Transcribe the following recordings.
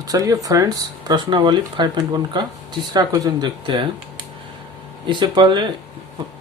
तो चलिए फ्रेंड्स, प्रश्नावली 5.1 का तीसरा क्वेश्चन देखते हैं। इससे पहले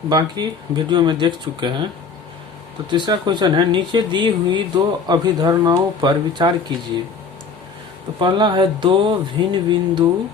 बाकी भिडियो में देख चुके हैं। तो तीसरा क्वेश्चन है, नीचे दी हुई दो अभिधारणाओं पर विचार कीजिए। तो पहला है, दो भिन्न बिंदु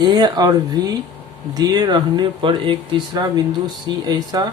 ए और बी दिए रहने पर एक तीसरा बिंदु सी ऐसा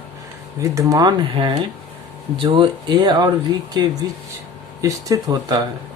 विद्यमान है जो ए और बी के बीच स्थित होता है।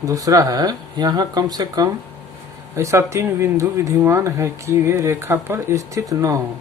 दूसरा है, यहाँ कम से कम ऐसा तीन बिंदु विद्यमान है कि वे रेखा पर स्थित न हो।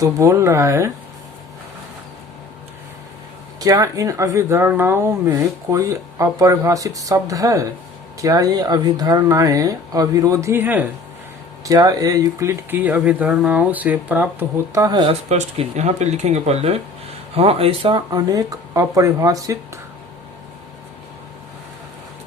तो बोल रहा है, क्या इन अभिधारणाओं में कोई अपरिभाषित शब्द है? क्या ये अभिधारणाएं अविरोधी है? क्या ये यूक्लिड की अभिधारणाओं से प्राप्त होता है? स्पष्ट कीजिए। यहाँ पे लिखेंगे पहले, हाँ, ऐसा अनेक अपरिभाषित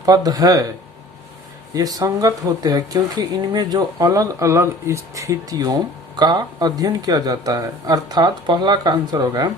पद है। ये संगत होते हैं क्योंकि इनमें जो अलग अलग स्थितियों का अध्ययन किया जाता है। अर्थात पहला का आंसर होगा,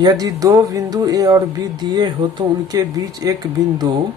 यदि दो बिंदु ए और बी दिए हो तो उनके बीच एक बिंदु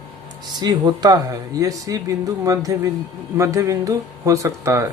सी होता है। ये सी बिंदु मध्य बिंदु हो सकता है।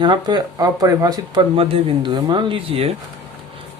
यहाँ पे अपरिभाषित पद मध्य बिंदु है। मान लीजिए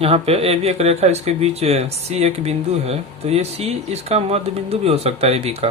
यहाँ पे ए बी एक रेखा, इसके बीच सी एक बिंदु है, तो ये सी इसका मध्य बिंदु भी हो सकता है ए बी का।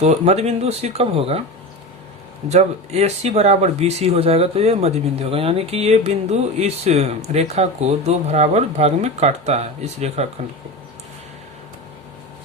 तो मध्य बिंदु सी कब होगा? जब ए सी बराबर बी सी हो जाएगा तो ये मध्य बिंदु होगा। यानी कि ये बिंदु इस रेखा को दो बराबर भाग में काटता है, इस रेखाखंड को।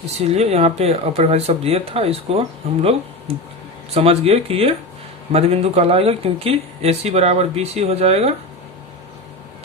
इसीलिए यहाँ पे अपरिभाषित शब्द ये था, इसको हम लोग समझ गए कि ये मध्य बिंदु कहलाएगा, क्योंकि ए सी बराबर बी सी हो जाएगा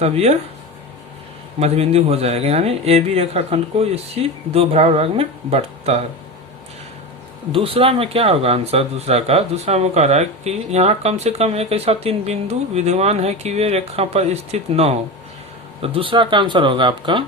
तब ये मध्य बिंदु हो जाएगा। यानी ए बी रेखाखंड को ए सी दो बराबर भाग में बांटता है। दूसरा में क्या होगा आंसर? दूसरा में कह रहा है कि यहाँ कम से कम एक ऐसा तीन बिंदु विद्यमान है कि वे रेखा पर स्थित न हो। तो दूसरा का आंसर होगा आपका,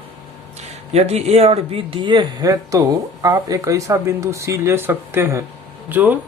यदि ए और बी दिए है तो आप एक ऐसा बिंदु सी ले सकते हैं जो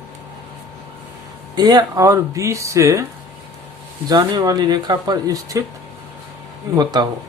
ए और बी से जाने वाली रेखा पर स्थित होता हो,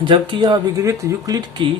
जबकि यह अभिगृहित यूक्लिड की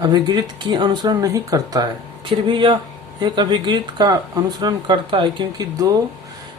अभिगृहित की अनुसरण नहीं करता है। फिर भी यह एक अभिगृहित का अनुसरण करता है क्योंकि दो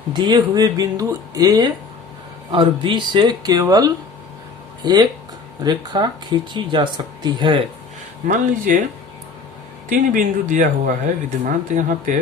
दिए हुए बिंदु ए और बी से केवल एक रेखा खींची जा सकती है। मान लीजिए तीन बिंदु दिया हुआ है विद्यमान, तो यहाँ पे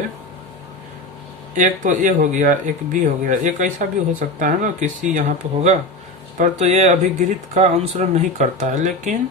एक तो ए हो गया, एक बी हो गया, एक ऐसा भी हो सकता है ना कि सी यहाँ पे होगा, पर तो ये अभिगृहित का अनुसरण नहीं करता है। लेकिन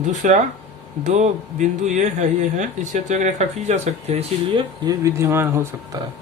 दूसरा दो बिंदु ये है, इससे तो एक रेखा खींची जा सकती है, इसीलिए ये विद्यमान हो सकता है।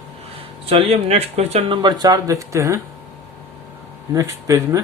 चलिए हम नेक्स्ट क्वेश्चन नंबर 4 देखते हैं नेक्स्ट पेज में।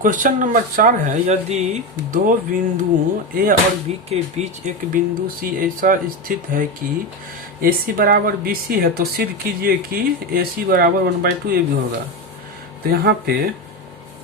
क्वेश्चन नंबर 4 है, यदि दो बिंदुओं ए और बी के बीच एक बिंदु सी ऐसा स्थित है कि ए सी बराबर बी सी है, तो सिद्ध कीजिए कि ए सी बराबर 1/2 ए बी होगा। तो यहाँ पे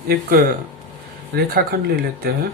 एक रेखाखंड ले लेते हैं।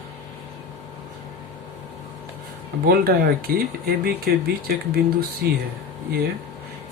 बोल रहा है कि ए बी के बीच एक बिंदु सी है, ये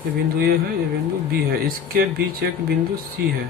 बिंदु ए है, ये बिंदु बी है, इसके बीच एक बिंदु सी है।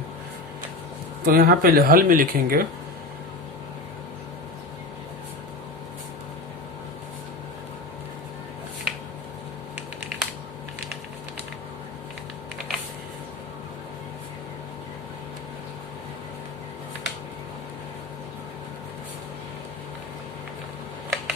तो यहाँ पे हल में लिखेंगे,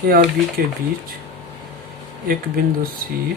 ए और बी के बीच एक बिंदु सी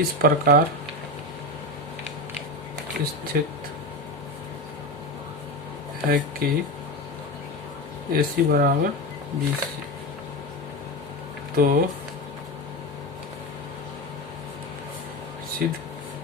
इस प्रकार स्थित है कि ए सी बराबर बी सी। तो सिद्ध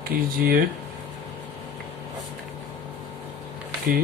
कीजिए कि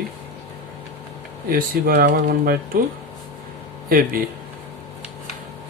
ए सी बराबर 1/2 ए बी।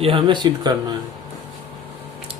ये हमें सिद्ध करना है।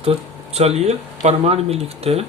तो चलिए प्रमाण में लिखते हैं।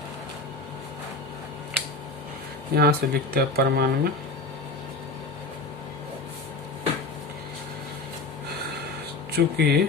यहाँ से लिखते हैं प्रमाण में, चूंकि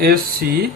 ए सी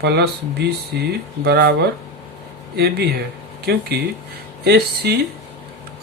प्लस बी सी बराबर ए बी है, क्योंकि AC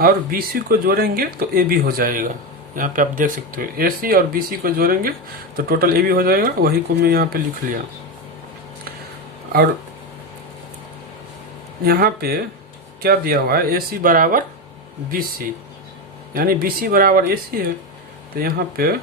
और BC को जोड़ेंगे तो AB हो जाएगा। यहाँ पे आप देख सकते हो AC और BC को जोड़ेंगे तो टोटल AB हो जाएगा, वही को मैं यहाँ पे लिख लिया। और यहाँ पे क्या दिया हुआ है, AC बराबर BC, यानी BC बराबर AC है, तो यहाँ पे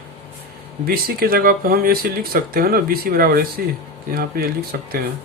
BC के जगह पे हम AC लिख सकते हैं ना, BC बराबर AC, तो यहाँ पे ये लिख सकते हैं।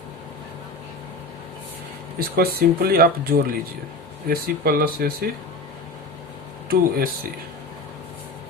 इसको सिंपली आप जोड़ लीजिए, AC प्लस AC 2AC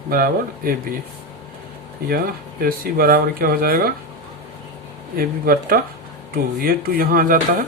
बराबर AB, या AC बराबर क्या हो जाएगा, AB बट्टा 2, ये 2 यहाँ आ जाता है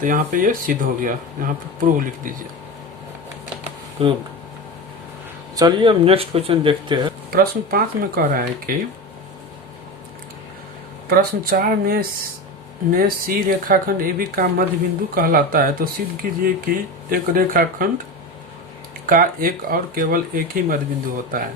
तो यहाँ पे ये सिद्ध हो गया। यहाँ पे प्रूव लिख दीजिए, प्रूव्ड। चलिए अब नेक्स्ट क्वेश्चन देखते हैं। प्रश्न 5 में कह रहा है कि प्रश्न 4 में C रेखाखंड AB का मध्य बिंदु कहलाता है, तो सिद्ध कीजिए कि एक रेखाखंड का एक और केवल एक ही मध्य बिंदु होता है।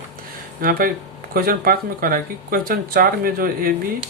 यहाँ पे क्वेश्चन 5 में कह रहा है कि क्वेश्चन 4 में जो AB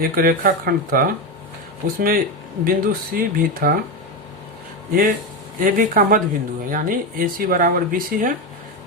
एक रेखाखंड था उसमें बिंदु C भी था, ये AB का मध्य बिंदु है, यानी AC बराबर BC है,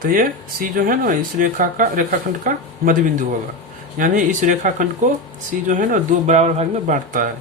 तो ये C जो है ना इस रेखाखंड का मध्य बिंदु होगा, यानी इस रेखाखंड को C जो है ना 2 बराबर भाग में बांटता है।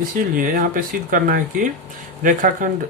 इसीलिए यहाँ पे सिद्ध करना है कि रेखाखंड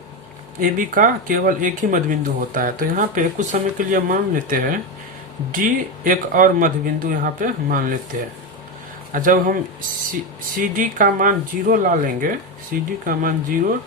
AB का केवल एक ही मध्य बिंदु होता है। तो यहाँ पे कुछ समय के लिए मान लेते हैं D एक और मध्य बिंदु यहाँ पे मान लेते हैं। और जब हम CD का मान 0 ला लेंगे, CD का मान 0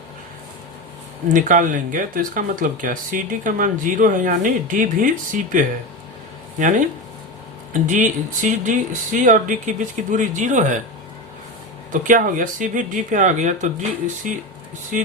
निकाल लेंगे, तो इसका मतलब क्या है, CD का मान 0 है, यानी D भी C पे है, यानी C और D के बीच की दूरी 0 है, तो क्या हो गया, C भी D पे आ गया, तो C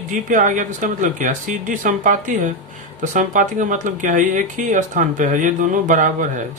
D पे आ गया, तो इसका मतलब क्या है, CD समपाती है, तो समपाती का मतलब क्या है, ये एक ही स्थान पे है, ये दोनों बराबर है,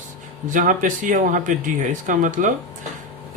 जहाँ पे C है वहाँ पे D है। इसका मतलब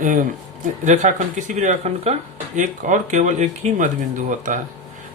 रेखाखंड, किसी भी रेखाखंड का एक और केवल एक ही मध्य बिंदु होता है।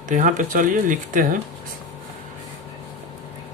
तो यहाँ पे चलिए लिखते हैं,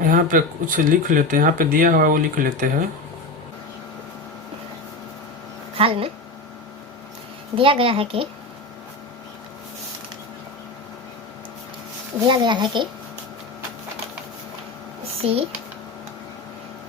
यहाँ पे कुछ लिख लेते हैं, यहाँ पे दिया हुआ वो लिख लेते हैं। हाल में दिया गया है कि C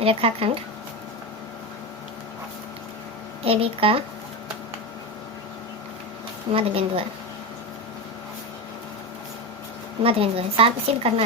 रेखाखंड AB का मध्य बिंदु है, साथ सिद्ध करना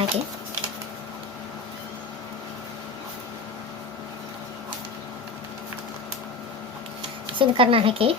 है कि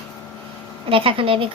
रेखाखंड AB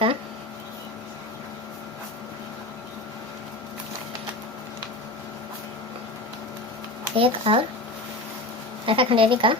का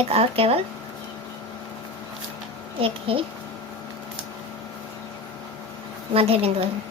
एक और केवल एक ही मध्य बिंदु है।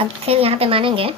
अब फिर यहाँ पे मानेंगे, यहाँ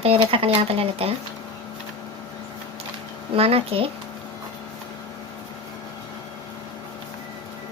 पे रेखाखंड यहाँ पे ले लेते हैं, माना कि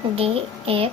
D एक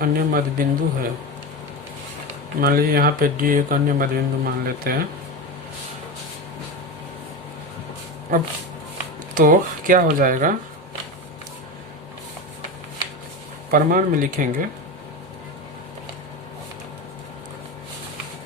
अन्य मध्य बिंदु है। मान लीजिए यहाँ पे D एक अन्य मध्य बिंदु मान लेते हैं। अब तो क्या हो जाएगा, प्रमाण में लिखेंगे,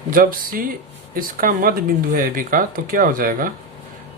जब C इसका मध्य बिंदु है AB का, तो क्या हो जाएगा,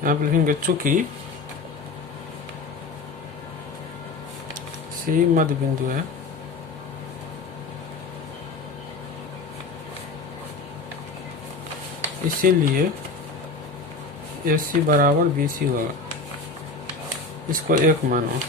यहाँ पे लिखेंगे चूंकि C मध्य बिंदु है, इसीलिए AC बराबर BC होगा, इसको 1 मानो।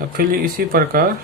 अब फिर इसी प्रकार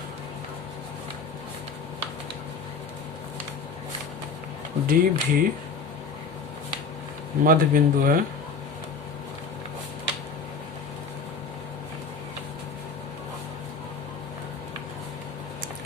D भी मध्य बिंदु है,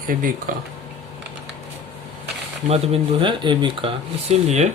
AB का मध्य बिंदु है AB का, इसीलिए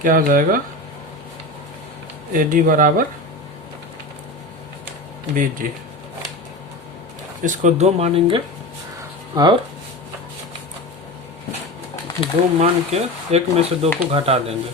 क्या हो जाएगा, AD बराबर BD। इसको 2 मानेंगे और 2 मान के 1 में से 2 को घटा देंगे।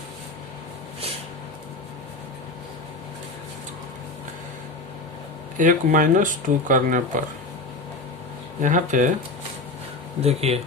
1 - 2 करने पर यहाँ पे देखिए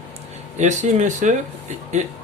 AC में से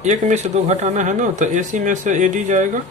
एक में से 2 घटाना है ना, तो AC में से AD जाएगा,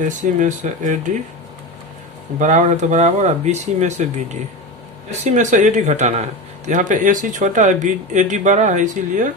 AC में से AD बराबर है तो बराबर, और BC में से BD, AC में से AD घटाना है। तो यहाँ पे AC छोटा है, AD बड़ा है, इसीलिए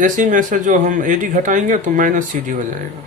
AC में से जो हम AD घटाएंगे तो -CD हो जाएगा।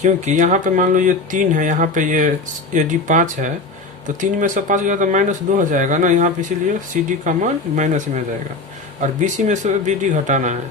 क्योंकि यहाँ पे मान लो ये 3 है, यहाँ पे ये AD 5 है, तो 3 में से 5 गया तो -2 हो जाएगा ना यहाँ पे, इसीलिए CD का मान माइनस में जाएगा। और BC में से BD घटाना है,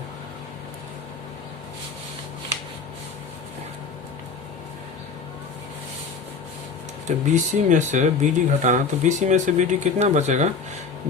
तो BC में से BD घटाना, तो BC में से BD कितना बचेगा,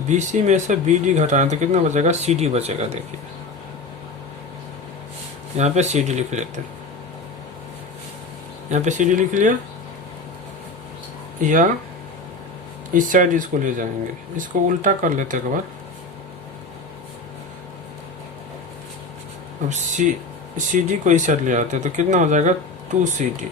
BC में से BD घटाना तो कितना बचेगा, CD बचेगा। देखिए यहाँ पे CD लिख लेते हैं, यहाँ पे CD लिख लिया, या इस साइड इसको ले जाएंगे, इसको उल्टा कर लेते एक बार। अब CD को इस साइड ले आते हैं तो कितना हो जाएगा, 2CD,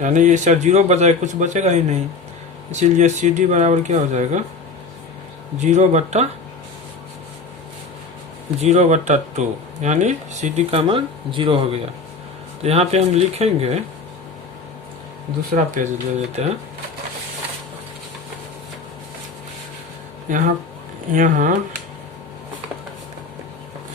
यानी ये साइड 0 बचाए, कुछ बचेगा ही नहीं, इसीलिए CD बराबर क्या हो जाएगा, 0/2, यानी CD का मान 0 हो गया। तो यहाँ पे हम लिखेंगे, दूसरा पेज ले लेते हैं,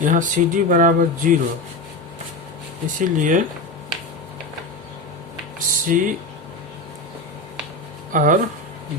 यहाँ CD बराबर 0, इसीलिए C और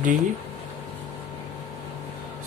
D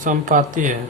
समपाती है।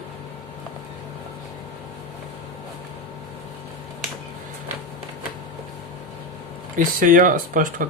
इससे यह स्पष्ट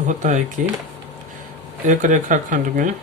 होता है कि एक रेखाखंड में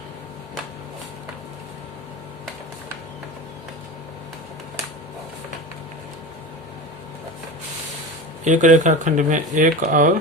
एक और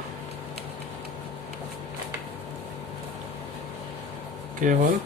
केवल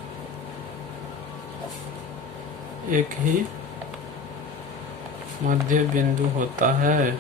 एक ही मध्य बिंदु होता है।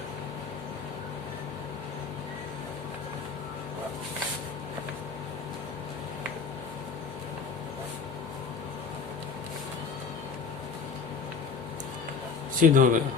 सिद्ध हो गया।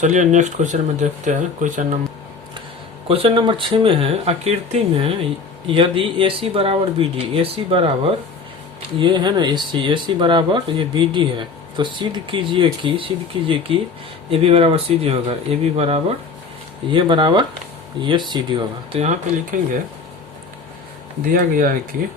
चलिए नेक्स्ट क्वेश्चन में देखते हैं। क्वेश्चन नंबर 6 में है, आकृति में यदि AC बराबर BD, AC बराबर ये है ना AC बराबर ये BD है, तो सिद्ध कीजिए कि AB बराबर CD होगा, AB बराबर ये CD होगा। तो यहाँ पे लिखेंगे, दिया गया है कि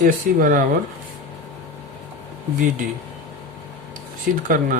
AC बराबर BD सिद्ध करना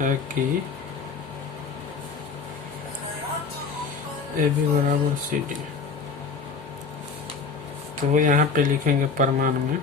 है कि AB बराबर CD। तो यहाँ पे लिखेंगे प्रमाण में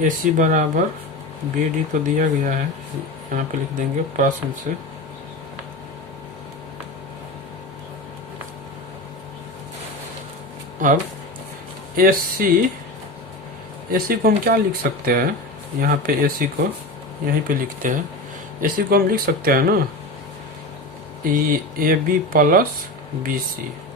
AC बराबर BD तो दिया गया है, यहाँ पे लिख देंगे प्रश्न से अब AC को हम क्या लिख सकते हैं, यहाँ पे AC को यहीं पे लिखते हैं, AC को हम लिख सकते हैं ना AB प्लस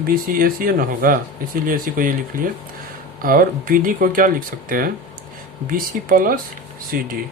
BC AC है ना होगा, इसीलिए AC को ये लिख लिए। और BD को क्या लिख सकते हैं, BC प्लस CD।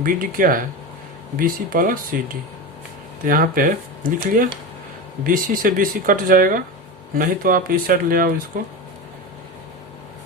BD क्या है, BC प्लस CD। तो यहाँ पे लिख लिया, BC से BC कट जाएगा, नहीं तो आप इस साइड ले आओ इसको,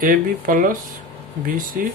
AB plus BC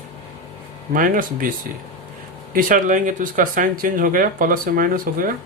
minus BC, इस साइड लाएंगे तो इसका साइन चेंज हो गया, प्लस से माइनस हो गया,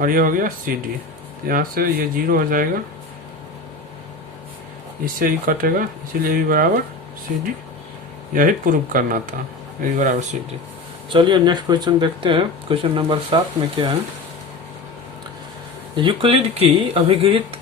और ये हो गया CD। तो यहाँ से ये 0 हो जाएगा, इससे ही कटेगा, इसीलिए AB बराबर CD, यही प्रूव करना था, AB बराबर CD। चलिए नेक्स्ट क्वेश्चन देखते हैं। क्वेश्चन नंबर 7 में क्या है, यूक्लिड की अभिगृहित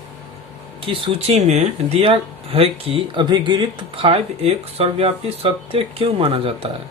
की सूची में दिया है कि अभिगृहित 5 एक सर्वव्यापी सत्य क्यों माना जाता है।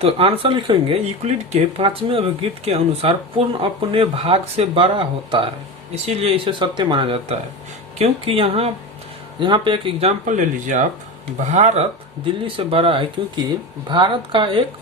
तो आंसर लिखेंगे यूक्लिड के 5वें अभिगृहित के अनुसार पूर्ण अपने भाग से बड़ा होता है, इसीलिए इसे सत्य माना जाता है। क्योंकि यहाँ पे एक एग्जांपल ले लीजिए आप, भारत दिल्ली से बड़ा है क्योंकि भारत का एक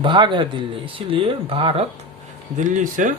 भाग है दिल्ली, इसीलिए भारत दिल्ली से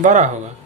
बड़ा होगा।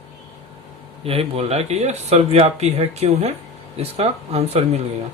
यही बोल रहा है कि ये सर्वव्यापी है, क्यों है, इसका आंसर मिल गया।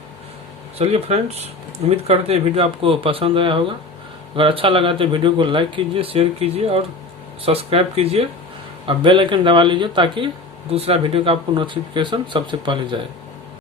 चलिए फ्रेंड्स, उम्मीद करते हैं वीडियो आपको पसंद आया होगा। अगर अच्छा लगा तो वीडियो को लाइक कीजिए, शेयर कीजिए और सब्सक्राइब कीजिए और बेल आइकन दबा लीजिए ताकि दूसरा वीडियो का आपको नोटिफिकेशन सबसे पहले जाए।